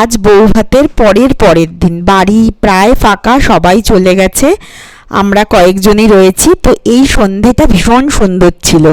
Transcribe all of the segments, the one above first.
আজ বৌভাতের পরের দিন, বাড়ি প্রায় ফাঁকা, সবাই চলে গেছে, আমরা কয়েকজনই রয়েছি। তো এই সন্ধেটা ভীষণ সুন্দর ছিল,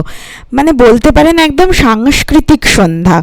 মানে বলতে পারেন একদম সাংস্কৃতিক সন্ধ্যা।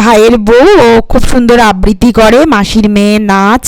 ভাইয়ের বউ ও খুব সুন্দর আবৃত্তি করে, মাসির মেয়ে নাচ,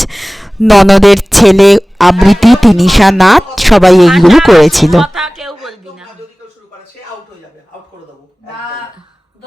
ননদের ছেলে আবৃত্তি, তিনিশা নাচ, সবাই এইগুলো করেছিল।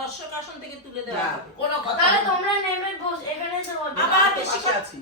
দর্শক আসন থেকে তুলে দেওয়া কোনো কথা তাহলে তোমরা নেমে বস এখানে এসে বল আবার বেশি আছি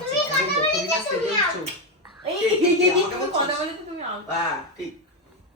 তুমি কথা বলছো তুমি আও এই কথা বলে তুমি আও হ্যাঁ ঠিক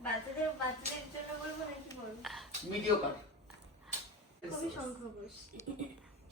বাচ্চাদের জন্য বলবো নাকি বলবো ভিডিও কর কবি শঙ্খ ঘোষ।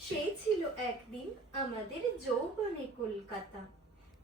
সেই ছিল একদিন আমাদের যৌবনে কলকাতা,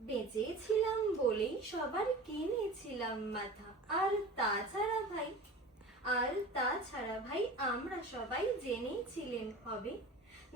বেঁচেছিলাম বলেই সবার কিনেছিলাম মাথা। আর তাছাড়া ভাই আমরা সবাই জেনেছিলেন হবে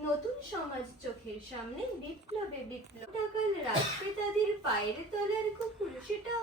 নতুন সমাজ চোখের সামনে বিপ্লবে বিপ্লব। টাকাল রাখবে তাদের পায়ের তলার কুকুর, সেটা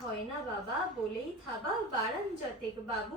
হয় না বাবা বলেই থাবা বাড়ান যতেক বাবু।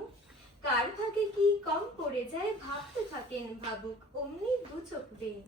কার ভাগে কি কম পড়ে যায় ভাবতে থাকেন ভাবুক, অমনি দু চোখ বেয়ে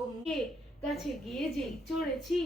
অমনি গাছে গিয়ে যেই চড়েছি,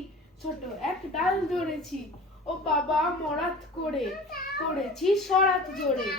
ছোট এক ডাল ধরেছি, ও বাবা মরাত করে করেছি সরাত জোরে।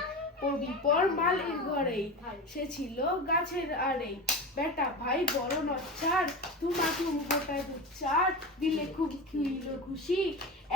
পড়বি পর মালের ঘরেই, সে ছিল গাছের আড়েই। বেটা ভাই বড় নচ্ছার, তোমাকে গোটায় দুচ্ছার, দিলে খুব খুইল খুশি,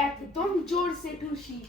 একদম জোর সে ঠুসি।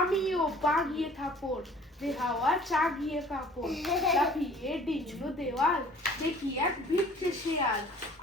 আমিও বাগিয়ে থাপড়, যে হাওয়া চাগিয়ে কাপড়, লাফিয়ে ডিঙল দেওয়াল, দেখি এক ভিড়ছে শেয়াল।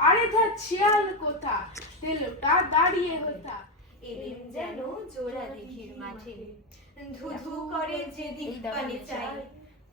আরে ধার শেয়াল কোথা, তেলোটা দাঁড়িয়ে হতা। এদিন যেন জোড়া দিঘির মাঠে ধুধু করে যেদিক পানে চাই,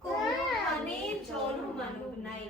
কোনখানে জনমানব নাই।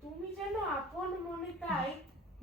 তুমি যেন আপন মনে তাই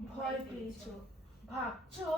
ভয় পেয়েছো, ভাবছো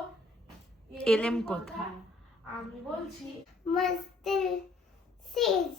এলেম কোথায়। আমি বলছি মস্তে সিজ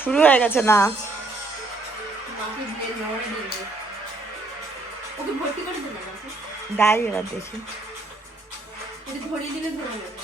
শুরু হয়ে গেছে নাচ। দাঁড়িয়ে এবার দেখি ধরিয়ে দিলে ধরে যাবে।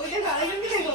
ওইটা গাড়ি নিয়ে গো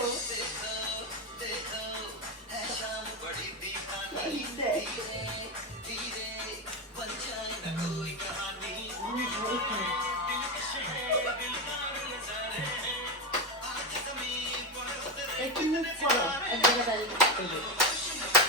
একটু মুখ করো এক জায়গায় দাঁড়িয়ে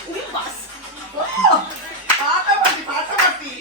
উনি বাস ফাটাফাটি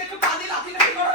একটু পানি লাফি করো।